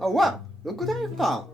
Oh wow, look what I found.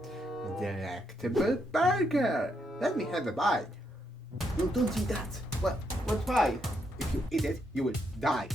Delectable burger. Let me have a bite. No, don't eat that. What why? If you eat it, you will die.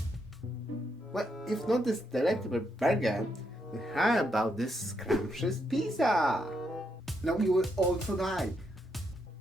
Well, if not this delectable burger, then how about this scrumptious pizza? No, you will also die.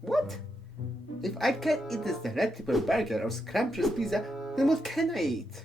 What? If I can't eat this delectable burger or scrumptious pizza, then what can I eat?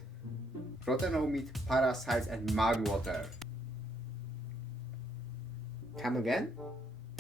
Rotten raw meat, parasites, and mud water. Come again?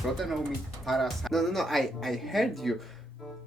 Rotten raw meat, parasites. No, I heard you.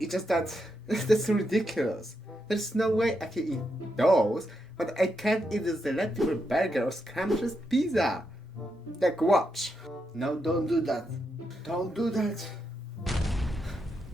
It's just that that's ridiculous. There's no way I can eat those, but I can't eat this delectable burger or scrumptious pizza. Like, watch. No, don't do that. Don't do that.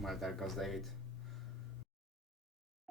My dad goes David.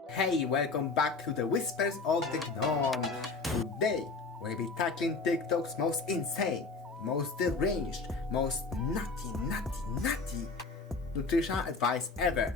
Hey, welcome back to the Whispers of the Gnome. Today, we'll be tackling TikTok's most insane, most deranged, most nutty nutritional advice ever.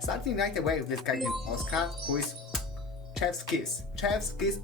Starting right away with this guy named Oscar, who is chef's kiss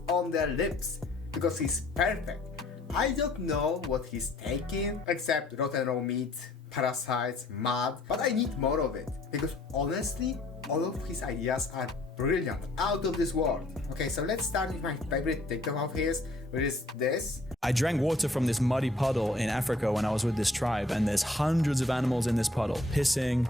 on their lips, because he's perfect. I don't know what he's taking, except rotten raw meat, parasites, mud, but I need more of it, because honestly, all of his ideas are brilliant, out of this world. Okay, so let's start with my favorite TikTok of his, which is this. I drank water from this muddy puddle in Africa when I was with this tribe, and there's hundreds of animals in this puddle, pissing,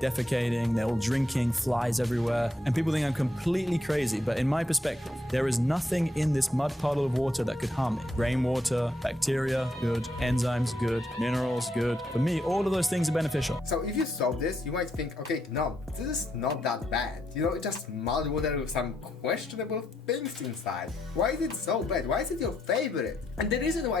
defecating, they're all drinking, flies everywhere, and people think I'm completely crazy, but in my perspective, there is nothing in this mud puddle of water that could harm me. Rainwater, bacteria, good, enzymes, good, minerals, good. For me, all of those things are beneficial. So if you saw this, you might think, okay, no, this is not that bad. You know, it's just mud water with some questionable things inside. Why is it so bad? Why is it your favorite? And the reason why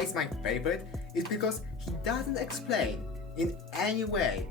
it's my favorite is because he doesn't explain in any way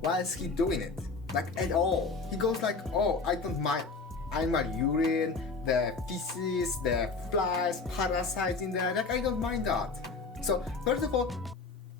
why is he doing it, like at all. He goes like, oh, I don't mind animal urine, the feces, the flies, parasites in there, like I don't mind that. So first of all,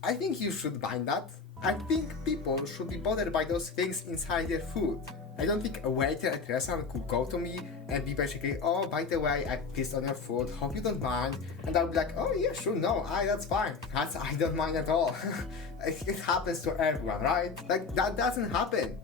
I think you should mind that. I think people should be bothered by those things inside their food. I don't think a waiter at a restaurant could go to me and be basically, oh, by the way, I pissed on your food, hope you don't mind. And I'll be like, oh yeah, sure, no, that's fine. I don't mind at all. It happens to everyone, right? Like, that doesn't happen.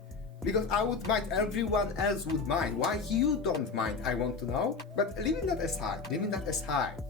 Because I would mind, everyone else would mind. Why you don't mind, I want to know. But leaving that aside,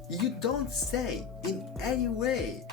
you don't say in any way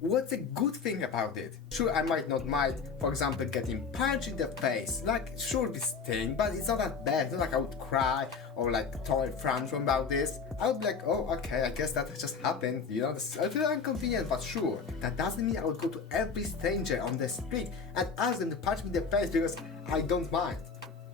what's a good thing about it. Sure, I might not mind, for example, getting punched in the face. Like, sure, this sting, but it's not that bad. It's not like I would cry or like throw a tantrum about this. I would be like, oh, okay, I guess that just happened. You know, it's a little inconvenient, but sure. That doesn't mean I would go to every stranger on the street and ask them to punch me in the face because I don't mind.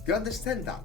You understand that?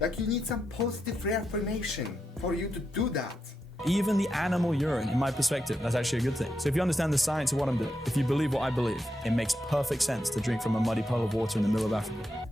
Like, you need some positive reaffirmation for you to do that. Even the animal urine, in my perspective, that's actually a good thing. So if you understand the science of what I'm doing, if you believe what I believe, it makes perfect sense to drink from a muddy puddle of water in the middle of Africa.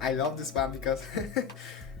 I love this one because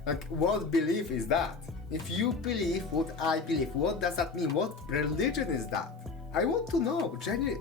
like, what belief is that? If you believe what I believe, what does that mean? What religion is that? I want to know.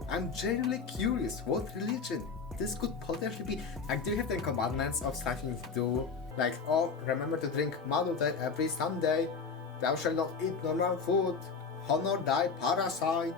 I'm genuinely curious. What religion this could potentially be? Like, do you have the commandments of something to do? Like, oh, remember to drink mud water every Sunday. Thou shalt not eat normal food, honor thy parasite.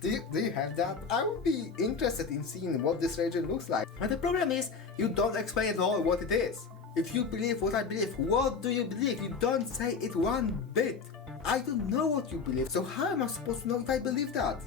do you have that? I would be interested in seeing what this religion looks like. But the problem is, you don't explain at all what it is. If you believe what I believe, what do you believe? You don't say it one bit. I don't know what you believe, so how am I supposed to know if I believe that?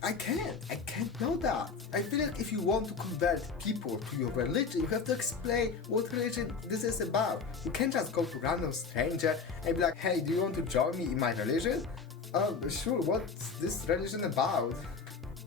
I can't know that. I feel like if you want to convert people to your religion, you have to explain what religion this is about. You can't just go to random stranger and be like, hey, do you want to join me in my religion? Oh, sure, what's this religion about?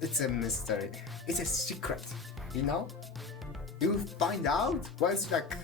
It's a mystery. It's a secret, you know? You find out once you like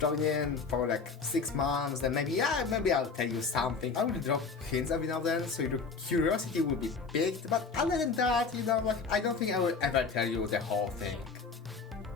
join in for like 6 months, then maybe I'll tell you something. I will drop hints every now and then, so your curiosity will be piqued, but other than that, you know, like, I don't think I will ever tell you the whole thing.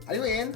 Are you in?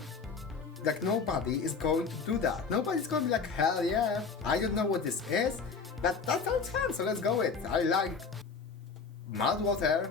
Like, nobody is going to do that. Nobody's going to be like, hell yeah, I don't know what this is, but that sounds fun, so let's go with it. I like mud water.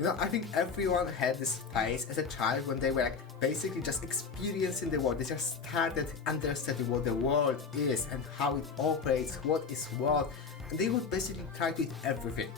You know, I think everyone had this phase as a child when they were like basically just experiencing the world. They just started understanding what the world is and how it operates, what is what, and they would basically try to eat everything.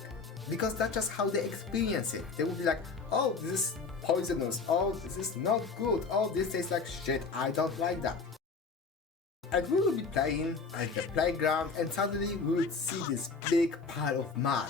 Because that's just how they experience it. They would be like, oh, this is poisonous, oh, this is not good, oh, this tastes like shit, I don't like that. And we would be playing at the playground, and suddenly we would see this big pile of mud.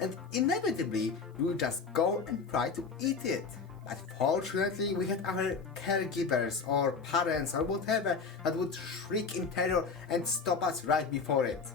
And inevitably, we would just go and try to eat it. But fortunately, we had our caregivers or parents or whatever that would shriek in terror and stop us right before it.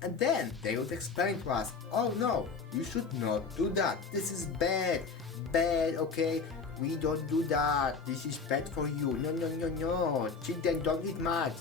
And then they would explain to us, oh no, you should not do that, this is bad, okay, we don't do that, this is bad for you, no, children don't eat mud.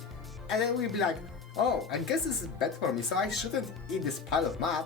And then we'd be like, oh, I guess this is bad for me, so I shouldn't eat this pile of mud,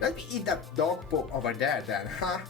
let me eat that dog poop over there then, huh?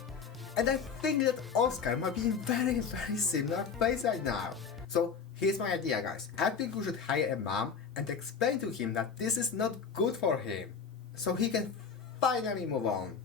And I think that Oscar might be in very similar place right now. So here's my idea, guys. I think we should hire a mom and explain to him that this is not good for him, so he can finally move on.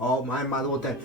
Oh, my mud water.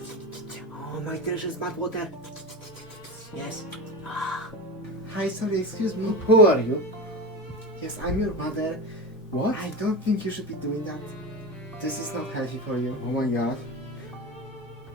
Oh, my delicious mud water. Yes. Hi, sorry, excuse me. Who are you? Yes, I'm your mother. What? I don't think you should be doing that. This is not healthy for you. Oh my god.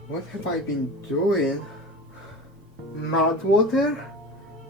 What have I been doing? Mud water?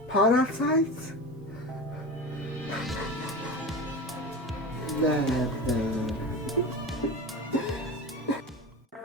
Parasites?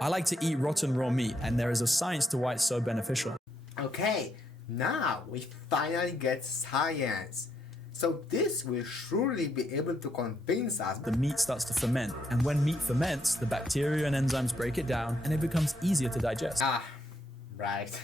I like to eat rotten raw meat, and there is a science to why it's so beneficial. Okay, now we finally get science. So this will surely be able to convince us The meat starts to ferment, and when meat ferments, the bacteria and enzymes break it down, and it becomes easier to digest. Right.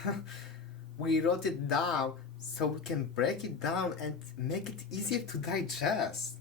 We wrote it down so we can break it down and make it easier to digest.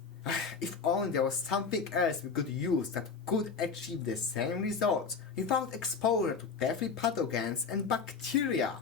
If only there was something else we could use that could achieve the same results without exposure to deadly pathogens and bacteria.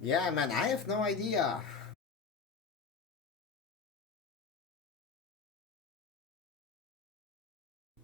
Yeah, man, I have no idea.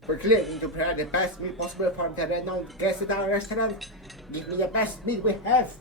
Quickly, I need to prepare the best meat possible for the renowned guests at our restaurant. Give me the best meat we have.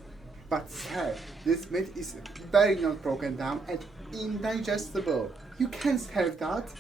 But sir, this meat is very not broken down and indigestible. You can't serve that.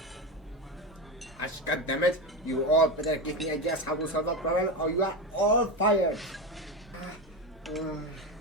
God damn it, you all better give me a guess how to solve that problem or you are all fired.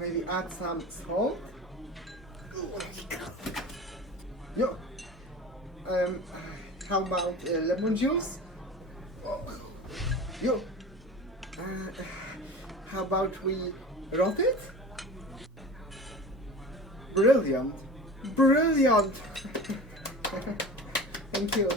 Maybe add some salt? Yo, how about lemon juice? Yo, how about we rot it? Brilliant, brilliant. Thank you.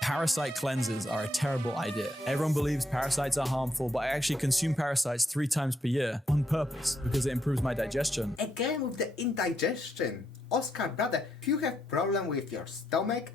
Parasite cleanses are a terrible idea. Everyone believes parasites are harmful, but I actually consume parasites 3 times per year on purpose because it improves my digestion. Again with the indigestion. Oscar, brother, if you have problem with your stomach,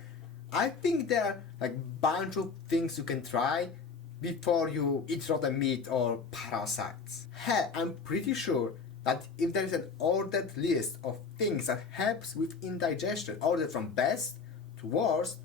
I think there are like bunch of things you can try before you eat rotten meat or parasites. Hell, I'm pretty sure that if there is an ordered list of things that helps with indigestion, ordered from best to worst,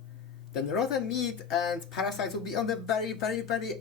then rotten meat and parasites will be on the very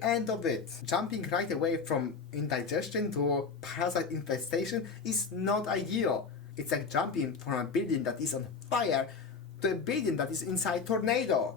end of it. Jumping right away from indigestion to parasite infestation is not ideal. It's like jumping from a building that is on fire to a building that is inside tornado.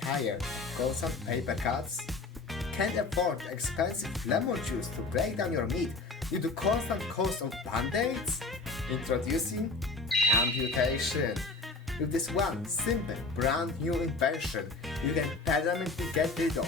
Tired, got some paper cuts? Can't afford expensive lemon juice to break down your meat due to constant cost of band-aids? Introducing amputation. With this one simple brand new invention, you can permanently get rid of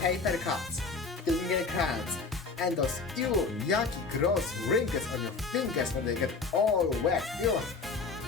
paper cuts, finger crowns, and those yucky gross wrinkles on your fingers when they get all wet. Ew.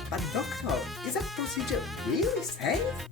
But doctor, is that procedure really safe?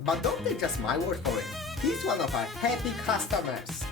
But don't take just my word for it. He's one of our happy customers.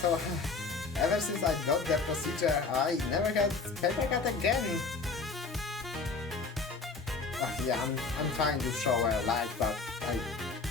So ever since I got that procedure, I never had paper cut again. I'm trying to show a light, but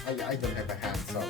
I don't have a hand, so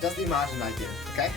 just imagine I did, okay?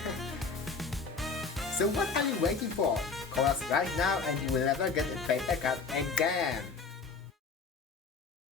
So what are you waiting for? Call us right now and you will never get a paper cut again.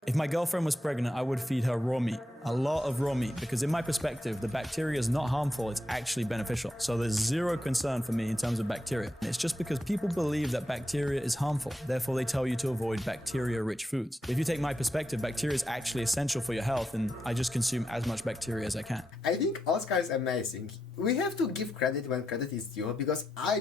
If my girlfriend was pregnant, I would feed her raw meat, a lot of raw meat, because in my perspective, the bacteria is not harmful, it's actually beneficial. So there's zero concern for me in terms of bacteria. And it's just because people believe that bacteria is harmful, therefore they tell you to avoid bacteria-rich foods. If you take my perspective, bacteria is actually essential for your health, and I just consume as much bacteria as I can. I think Oscar is amazing. We have to give credit when credit is due, because I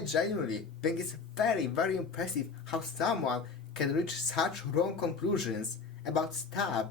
genuinely think it's very, very impressive how someone can reach such wrong conclusions about stuff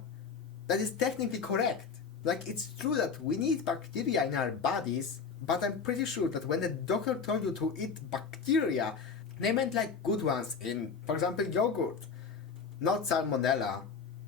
that is technically correct. Like, it's true that we need bacteria in our bodies, but I'm pretty sure that when the doctor told you to eat bacteria, they meant like good ones in, for example, yogurt, not salmonella.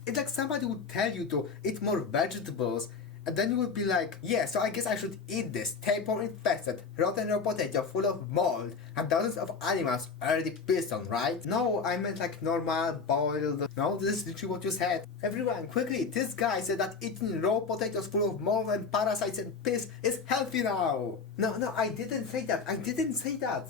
It's like somebody would tell you to eat more vegetables, and then you would be like, yeah, so I guess I should eat this tapeworm infested, rotten raw potato full of mold and thousands of animals already pissed on, right? No, I meant like normal, boiled. No, this is literally what you said. Everyone, quickly, this guy said that eating raw potatoes full of mold and parasites and piss is healthy now. No, I didn't say that. I didn't say that.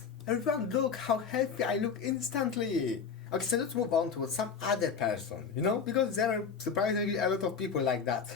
Everyone, look how healthy I look instantly. Okay, so let's move on to some other person, you know? Because there are surprisingly a lot of people like that.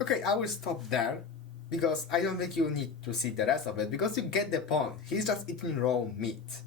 Okay, I will stop there, because I don't think you need to see the rest of it, because you get the point. He's just eating raw meat.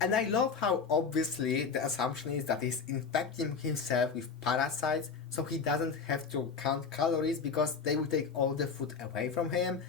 And I love how obviously the assumption is that he's infecting himself with parasites, so he doesn't have to count calories because they will take all the food away from him.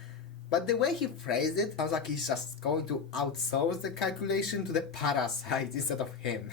But the way he phrased it sounds like he's just going to outsource the calculation to the parasites instead of him.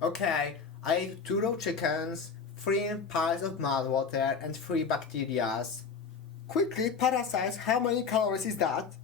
Okay, I ate 2 raw chickens, 3 piles of mud water, and 3 bacterias. Quickly, parasites, how many calories is that?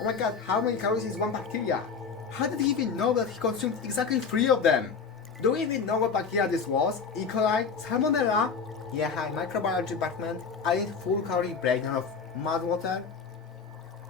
Oh my god, how many calories is 1 bacteria? How did he even know that he consumed exactly 3 of them? Do we even know what bacteria this was? E. coli? Salmonella? Yeah, hi, microbiology department. I need full calorie breakdown of mud water.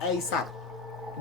ASAP.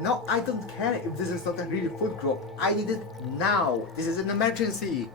No, I don't care if this is not a real food group. I need it now. This is an emergency.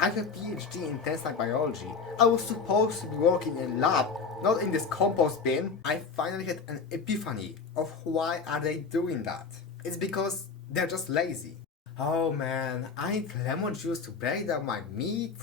I have a PhD in intestinal biology. I was supposed to be working in a lab, not in this compost bin. I finally had an epiphany of why are they doing that. It's because they're just lazy. Oh man, I need lemon juice to break down my meat.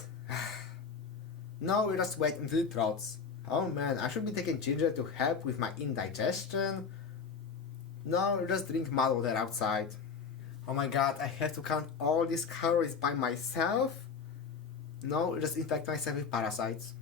No, we just wait until it rots. Oh man, I should be taking ginger to help with my indigestion. No, just drink mud water outside. Oh my god, I have to count all these calories by myself? No, just infect myself with parasites.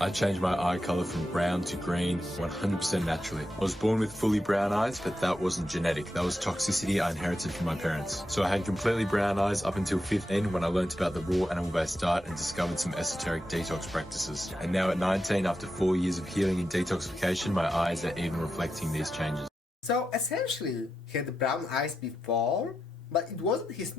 I changed my eye color from brown to green 100% naturally. I was born with fully brown eyes, but that wasn't genetic. That was toxicity I inherited from my parents. So I had completely brown eyes up until 15 when I learnt about the raw animal-based diet and discovered some esoteric detox practices. And now at 19, after 4 years of healing and detoxification, my eyes are even reflecting these changes. So essentially, he had brown eyes before, but it wasn't his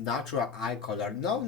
natural eye color. No.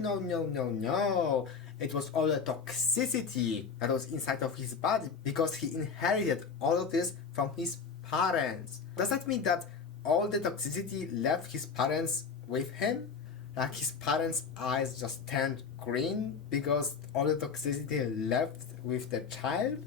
It was all the toxicity that was inside of his body because he inherited all of this from his parents. Does that mean that all the toxicity left his parents with him? Like his parents' eyes just turned green because all the toxicity left with the child?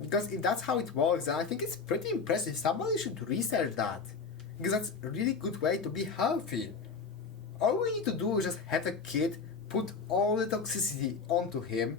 Because if that's how it works, then I think it's pretty impressive. Somebody should research that. Because that's a really good way to be healthy. All we need to do is just have a kid, put all the toxicity onto him,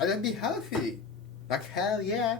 and then be healthy. Like, hell yeah.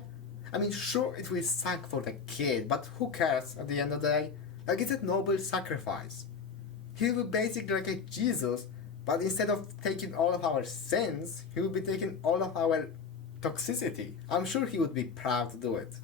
I mean, sure, it will suck for the kid, but who cares at the end of the day? Like, it's a noble sacrifice. He will be basically like a Jesus, but instead of taking all of our sins, he will be taking all of our toxicity. I'm sure he would be proud to do it.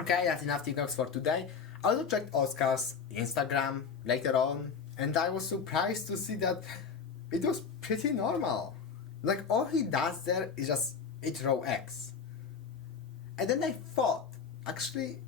Okay, that's enough TikToks for today. I also checked Oscar's Instagram later on, and I was surprised to see that it was pretty normal. Like, all he does there is just eat raw eggs. And then I thought, actually,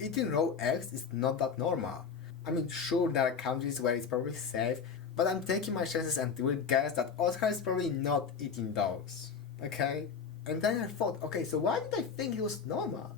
eating raw eggs is not that normal. I mean, sure, there are countries where it's probably safe, but I'm taking my chances and will guess that Oscar is probably not eating those. Okay? And then I thought, okay, so why did I think it was normal?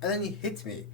And then it hit me.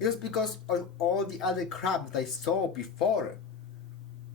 It was because of all the other crap that I saw before.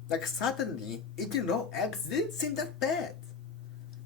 Like, suddenly, eating raw eggs didn't seem that bad.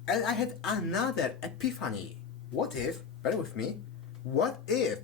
And I had another epiphany. What if, bear with me, what if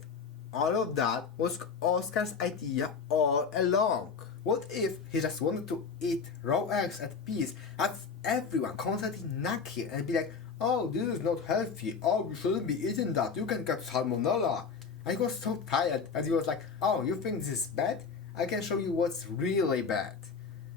all of that was Oscar's idea all along? What if he just wanted to eat raw eggs at peace, have everyone constantly nag him and be like, oh, this is not healthy, oh, you shouldn't be eating that, you can get salmonella. And he was so tired and he was like, oh, you think this is bad? I can show you what's really bad.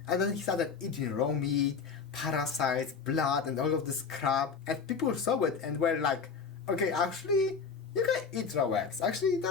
And then he started eating raw meat, parasites, blood, and all of this crap. And people saw it and were like, okay, actually, you can eat raw eggs. Actually,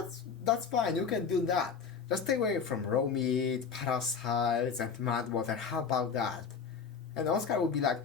that's fine, you can do that. Just stay away from raw meat, parasites, and mud water. How about that? And Oscar would be like,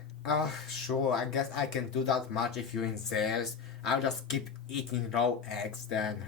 sure, I guess I can do that much if you insist. I'll just keep eating raw eggs then.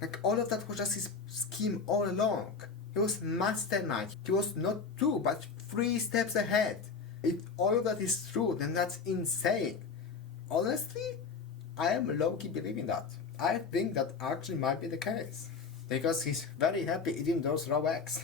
Like, all of that was just his scheme all along. He was mastermind. He was not 2, but 3 steps ahead. If all of that is true, then that's insane. Honestly, I am low-key believing that. I think that actually might be the case. Because he's very happy eating those raw eggs.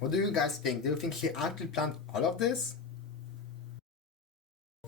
What do you guys think? Do you think he actually planned all of this?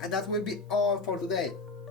And that will be all for today.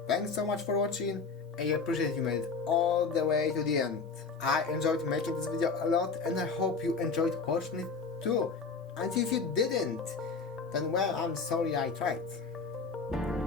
Thanks so much for watching. I appreciate you made it all the way to the end. I enjoyed making this video a lot and I hope you enjoyed watching it too. And if you didn't, then well, I'm sorry I tried.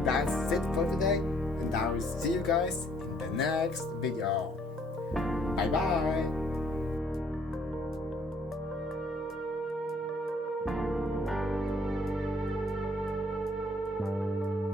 That's it for today and I will see you guys in the next video. Bye bye!